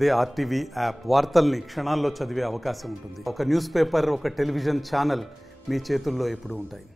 అదే RTV app వార్తల్ని క్షణాల్లో చదివే అవకాశం ఉంటుంది. ఒక న్యూస్ పేపర్, ఒక టెలివిజన్ ఛానల్ మీ చేతుల్లో ఎప్పుడూ ఉంటాయి.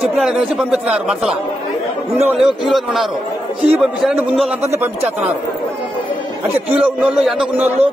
చెప్పినాడనేసి పంపిస్తున్నారు. మనసలా ఉన్నోళ్ళు క్యూలో ఉన్నారు. సీ పంపించారంటే ముందు వాళ్ళంతా పంపించేస్తున్నారు. అంటే క్యూలో ఉన్నోళ్ళు, ఎండకు ఉన్నోళ్ళు,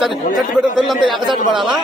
చెట్టు పెట్టిన తల్లంతా ఎగసాట్లు పడాలా?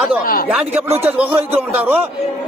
కాదు, యాంటికెప్పుడు వచ్చేసి ఒకరు ఇద్దరు ఉంటారు.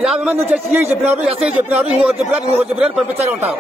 50 మంది వచ్చేసి సిఐ చెప్పినారు, ఎస్ఐ చెప్పినారు, ఇంకొకరు చెప్పినారు పంపించారు ఉంటారు.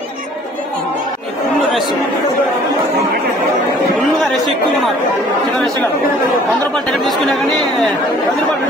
ఫుల్గా రెస్ట్ ఎక్కువ ఉన్నారు. చిన్న రెస్ట్ కాదు. 100 రూపాయలు టికెట్ తీసుకున్నా కానీ 10 రూపాయలు.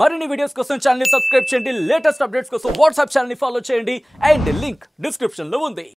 మరిన్ని వీడియోస్ కోసం ఛానల్ ని సబ్స్క్రైబ్ చేయండి. లేటెస్ట్ అప్డేట్స్ కోసం వాట్సాప్ ఛానల్ ని ఫాలో చేయండి. అండ్ లింక్ డిస్క్రిప్షన్ లో ఉంది.